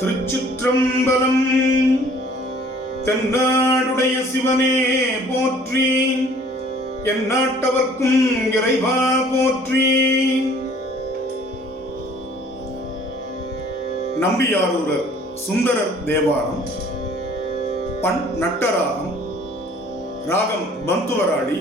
திருச்சிற்றம்பலம். தென்னாடுடைய சிவனே போற்றி, என் நாட்டவர்க்கும் இறைவா போற்றி. நம்பியாரூரர் சுந்தரர் தேவாரம். பண் நட்டராகம். ராகம் பந்துவராளி.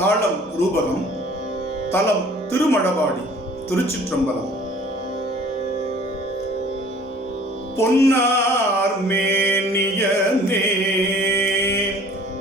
தாளம் ரூபகம். தலம் திருமழபாடி. திருச்சிற்றம்பலம். பொன்னார் மேனியனே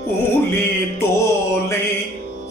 புலி தோலை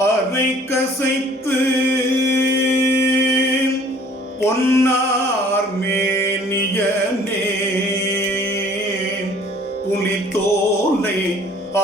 அரை கசைத்து, பொன்னார் மேனியனே புலி தோலை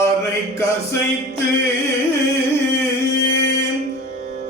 அரை கசைத்து,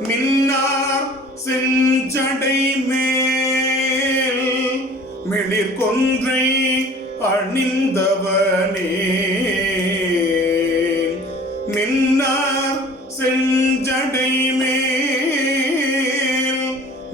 மின்னார் செஞ்சடை மேல் மிளிர் கொன்றை அணிந்தவனே, மின்னார் செஞ்சடை மேல்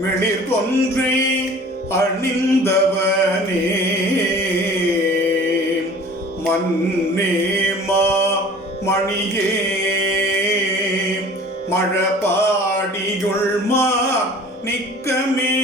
மிளிர் கொன்றை அணிந்தவனே, மன்னே மா மணியே மழபாடியுள் மா நிக்கமே,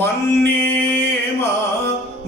மன்னேமா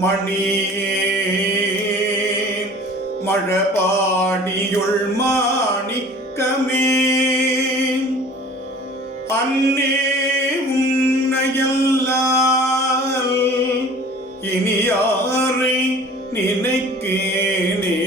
மணியே மழபாடியுள் மாணிக்கமே, அன்னே உன்னையல்லால் இனி யாரை நினைக்கேனே,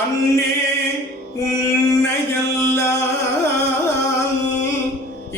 அன்னே உன்னையல்லால்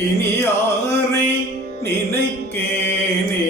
இனி யாரை நினைக்கேனே,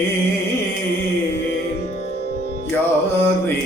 யாரை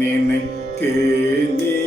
நினைக்கேனே,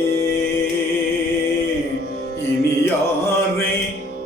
இனி யாரை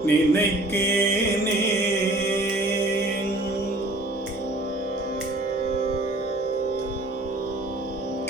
நினைக்கேனே.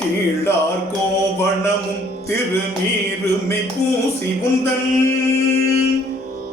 கீழார் கோவணமும் திருநீருமை பூசி உந்தன்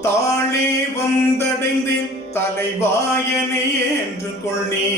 தாளே வந்தடைந்தேன் தலைவாயனை என்று கொள்ளி,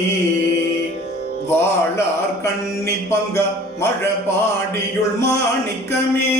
வாழார் கண்ணி பங்க மழபாடியுள் மாணிக்கமே,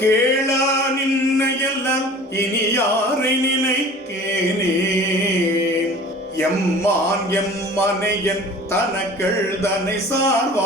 கேளா நின்னையெல்லாம் இனி யாரை நினைக்கேனே, எம்மான் எம்மனையன் தனக்கெழுதனை சார்வாகார்,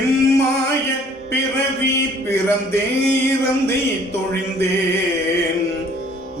இம்மாய பிறவி பிறந்தே இறந்தே தொழிந்தேன்,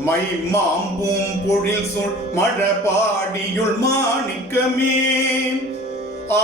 மை மாம்பூம் பொழில் சொல் மழபாடியுள் மாணிக்கமே,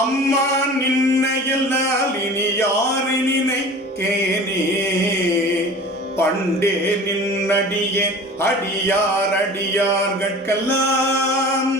அம்மா நின்னையல்லால் இனி யாரை நினைக்கேனே, பண்டே நின்னடியே அடியார் அடியார்கட்கெல்லாம்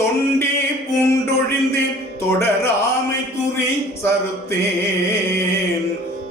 தொண்டே பூண்டொழிந்தேன் தொடராமை துறை சருத்தேன்,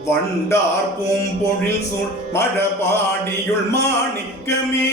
வண்டார் பூம்பொழில் சூழ் மழபாடியுள் மாணிக்கமே,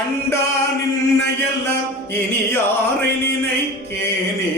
அண்டா நின்னையெல்லாம் இனி யாரை நினைக்கேனே,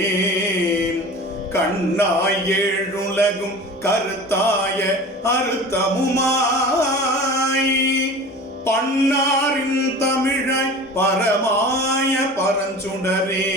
கண்ணாய் ஏழுலகும் கருத்தாய அறுத்தமுமாய், பன்னாரின் தமிழாய் பரமாய பரஞ்சுடரே,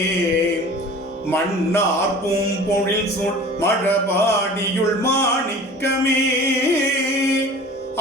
மன்னார் பூம்பொழில் சூழ் மழபாடியுள் மாணிக்கமே,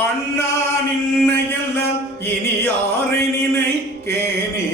அண்ணா நின்னையெல்லாம் இனி யாரை நினைக்கேனே,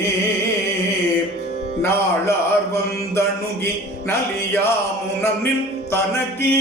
நாளார் வந்தணுகி நலியாமுனம் நின் தனக்கே,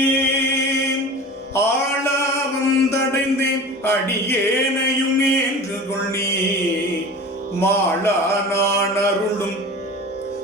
ஆளா வந்தடைந்தேன் அடியேனையும் என்று கொள்ளி, மாளா நான் அருளும்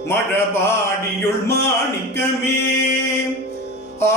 மழபாடியுள் மாணிக்கமே,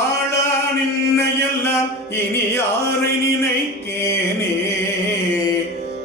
ஆளா நின்னையெல்லாம் இனி யாரை நினைக்கேனே,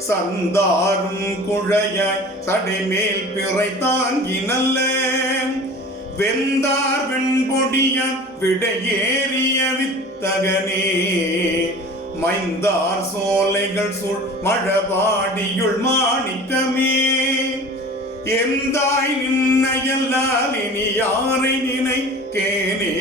சந்தாரும் குழையாய் சடைமேல் பிறை தாங்கி நல்ல வெந்தார் வெண்பொடிய விடையேறிய வித்தகனே, மைந்தார் சோலைகள் சூழ் மழபாடியுள் மாணிக்கமே, எந்தாய் நின்னையல்லால் இனி யாரை நினைக்கேனே,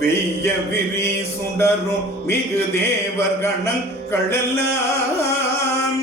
வெய்ய விரி சுடரும் மிகு தேவர் கணங்கள் எல்லாம்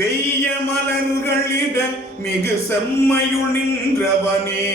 வெய்ய மலர்களிட மிகு செம்மையுள் நின்றவனே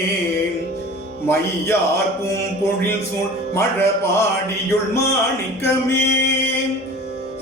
மையார் பூம்பொழில் சூழ் மழபாடியுள் மாணிக்கமே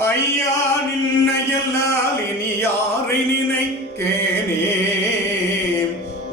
ஐயா நின்னையல்லால் இனி யாரை நினைக்கேனே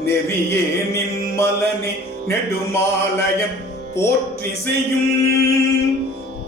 நெறியே நின்மலனே நெடுமாலயன் போற்றி செய்யும்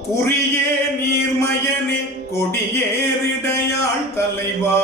குறியே நீர்மயனே கொடியேறிடையாள் தலைவா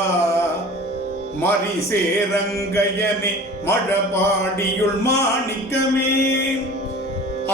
மரிசேரங்கையனே மழபாடியுள் மாணிக்கமே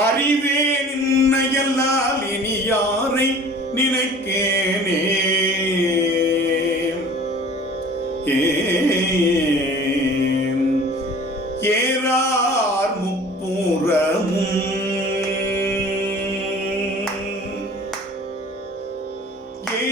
அறிவே நின்னையல்லால் இனி யாரை நினைக்கேனே ஏறார் முப்புறமும்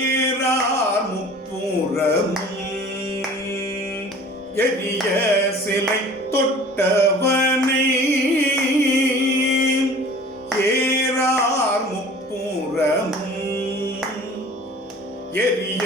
ஏறார் முப்புறமும் எரிய சிலை தொட்டவனை ஏறார் முப்புறமும் எரிய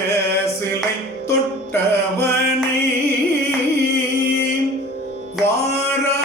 சிலை தொட்டவனை வாரா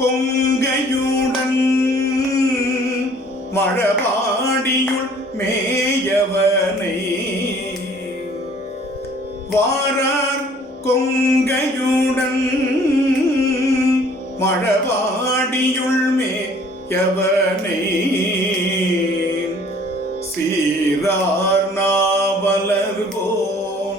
கொங்கையுடன் மழபாடியுள் மேயவனை வாரார் கொங்கையுடன் மழபாடியுள் மேயவனை சீரார் நாவலர்கோன்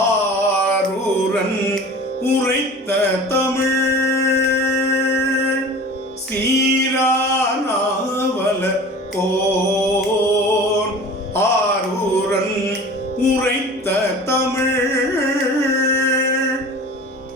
ஆரூரன் உரைத்த தமிழ் சீரானாவலர் கோன் ஆரூரன் உரைத்த தமிழ்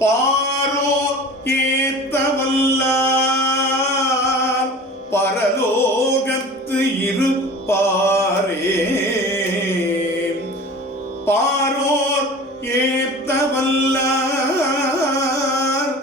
பாரோ ஏத்தவல்லார் பரலோகத்து இருப்பாரே பாரோர் ஏத்தவல்லார்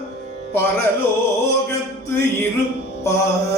பரலோகத்து இருப்பார்